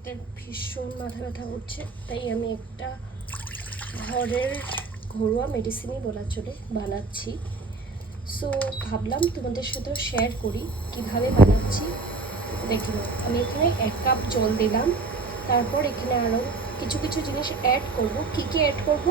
রাতে ভীষণ মাথা ব্যথা করছে, তাই আমি একটা ঘরের ঘরোয়া মেডিসিনই বলা চলে বানাচ্ছি। সো ভাবলাম তোমাদের সাথেও শেয়ার করি কিভাবে বানাচ্ছি। দেখে নাও, আমি এখানে 1 কাপ জল দিলাম, তারপর এখানে আরও কিছু কিছু জিনিস অ্যাড করব। কী কী অ্যাড করব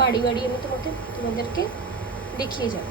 বাড়ি বাড়ি আমি তোমাদেরকে দেখিয়ে যাব।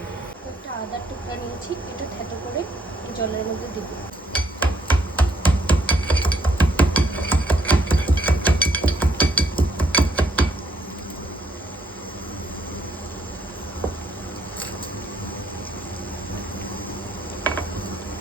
একটা আদার টুকরা নিয়েছি, এটা থেতো করে জলের মধ্যে দিব।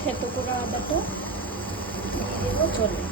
থেতো করা আদাটা দিয়ে দেবো জলে।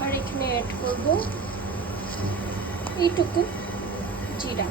আর এখানে অ্যাড করব এইটুকু জিরা।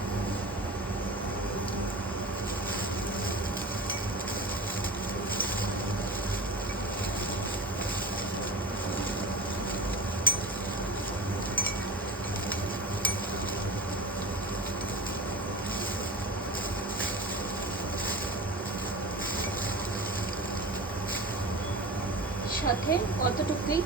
সাথে অতটুকুই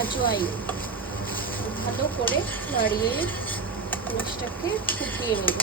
আজওয়াইন। ভালো করে নাড়িয়ে মাছটাকে ফুটিয়ে নেব।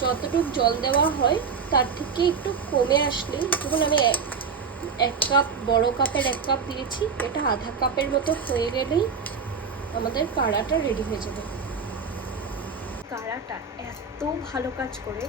যতটুকু জল দেওয়া হয় তার থেকে একটু কমে আসলে, যখন আমি 1 কাপ বড় কাপের 1 কাপ দিয়েছি, এটা আধা কাপের মতো হয়ে গেলেই আমাদের কাড়াটা রেডি হয়ে যাবে। কাড়াটা এত ভালো কাজ করে,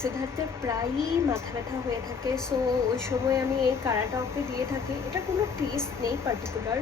সিদ্ধার্থের প্রায়ই মাথা ব্যথা হয়ে থাকে। সো ওই সময় আমি এই কাড়াটা ওকে দিয়ে থাকি। এটা কোনো টেস্ট নেই পার্টিকুলার,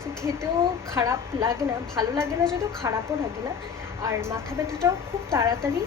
তো খেতেও খারাপ লাগে না, ভালো লাগে না, যদিও খারাপও লাগে না। আর মাথা ব্যথাটাও খুব তাড়াতাড়ি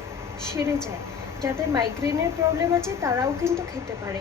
সেরে যায়। যাদের মাইগ্রেনের প্রবলেম আছে তারাও কিন্তু খেতে পারে।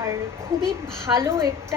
আর খুবই ভালো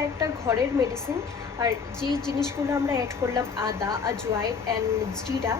একটা ঘরের মেডিসিন। আর যে জিনিসগুলো আমরা অ্যাড করলাম, আদা, আজওয়াইন অ্যান্ড জিরা,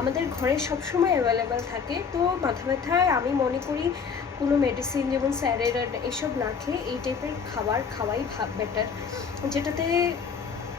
আমাদের ঘরে সবসময় অ্যাভেলেবেল থাকে। তো মাথা ব্যথায় আমি মনে করি কোনো মেডিসিন যেমন স্যারেড এসব না খেয়ে এই টাইপের খাবার খাওয়াই বেটার, যেটাতে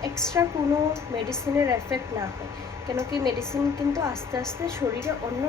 এক্সট্রা কোনো মেডিসিনের এফেক্ট না হয়। কেন কি মেডিসিন কিন্তু আস্তে আস্তে শরীরে অন্য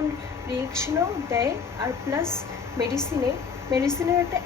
রিয়েকশনও দেয়। আর প্লাস মেডিসিনের একটা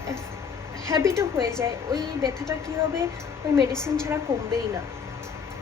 হ্যাবিটও হয়ে যায়। ওই ব্যথাটা কী হবে, ওই মেডিসিন ছাড়া কমবেই না,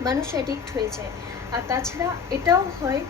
মানুষ অ্যাডিক্ট হয়ে যায়। আর তাছাড়া এটাও হয়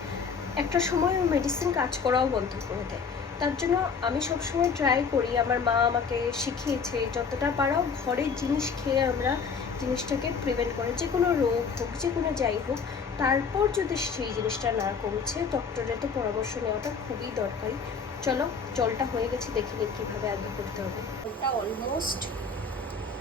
একটা সময় ওই মেডিসিন কাজ করাও বন্ধ করে দেয়। তার জন্য আমি সবসময় ট্রাই করি, আমার মা আমাকে শিখিয়েছে যতটা পারাও ঘরের জিনিস খেয়ে আমরা জিনিসটাকে প্রিভেন্ট করে, যে কোনো রোগ হোক, যে কোনো যাই হোক। তারপর যদি সেই জিনিসটা না কমছে, ডক্টরের তো পরামর্শ নেওয়াটা খুবই দরকারি। চলো, জলটা হয়ে গেছে, দেখে নিই কীভাবে আগে করতে হবে। জলটা অলমোস্ট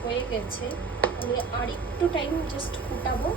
হয়ে গেছে, আমি আর একটু টাইম জাস্ট ফুটাবো,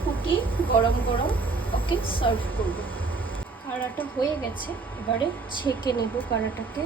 ফুটিয়ে গরম গরম ওকে সার্ভ করবো। কাড়াটা হয়ে গেছে, এবারে ছেঁকে নেব কাড়াটাকে।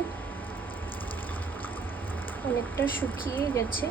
অনেকটা শুকিয়ে গেছে।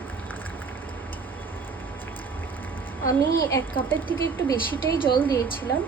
আমি 1 কাপের থেকে একটু বেশিটাই জল দিয়েছিলাম,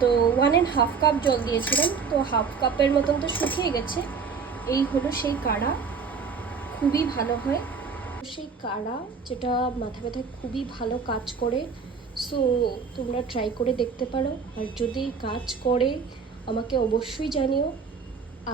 তো 1.5 কাপ জল দিয়েছিলাম, তো 1/2 কাপের মতন তো শুকিয়ে গেছে। এই হলো সেই কাড়া, খুবই ভালো হয় সেই কাড়া, যেটা মাথা ব্যথায় খুবই ভালো কাজ করে। সো তোমরা ট্রাই করে দেখতে পারো। আর যদি কাজ করে আমাকে অবশ্যই জানিও।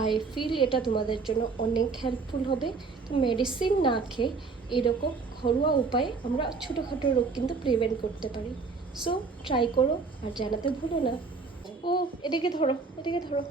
আই ফিল এটা তোমাদের জন্য অনেক হেল্পফুল হবে। তো মেডিসিন না খেয়ে এরকম ঘরোয়া উপায়ে আমরা ছোটোখাটো রোগ কিন্তু প্রিভেন্ট করতে পারি। সো ট্রাই করো আর জানাতে ভুলো না। ও এদিকে ধরো, এদিকে ধরো,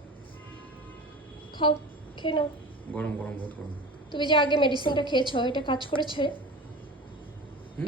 খাও, খেয়ে নাও। গরম গরম বহুত গরম। তুমি যে আগে মেডিসিনটা খেয়েছো, এটা কাজ করেছে?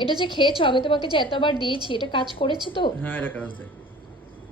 এটা যে খেয়েছো, আমি তোমাকে যে এতবার দিয়েছি, এটা কাজ করেছে তো? হ্যাঁ, এটা কাজ দেয়।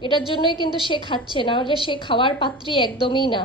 এটার জন্যই কিন্তু সে খাচ্ছে, না হলে সে খাওয়ার পাত্রী একদমই না।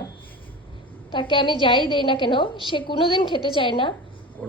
তাকে আমি যাই দেই না কেন, সে কোনোদিন খেতে চায় না।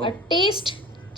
আর টেস্ট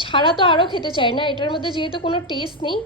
ছাড়া তো আরও খেতে চায় না। এটার মধ্যে যেহেতু কোনো টেস্ট নেই,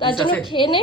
তার জন্য খেয়ে নে।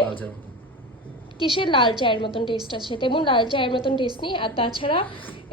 কিসের লাল চায়ের মতন টেস্ট আছে? তেমন লাল চায়ের মতন টেস্ট নেই। আর তাছাড়া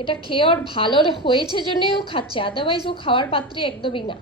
এটা খেয়ে ওর ভালো হয়েছে জন্যই ও খাচ্ছে, আদারওয়াইজ ও খাওয়ার পাত্রী একদমই না।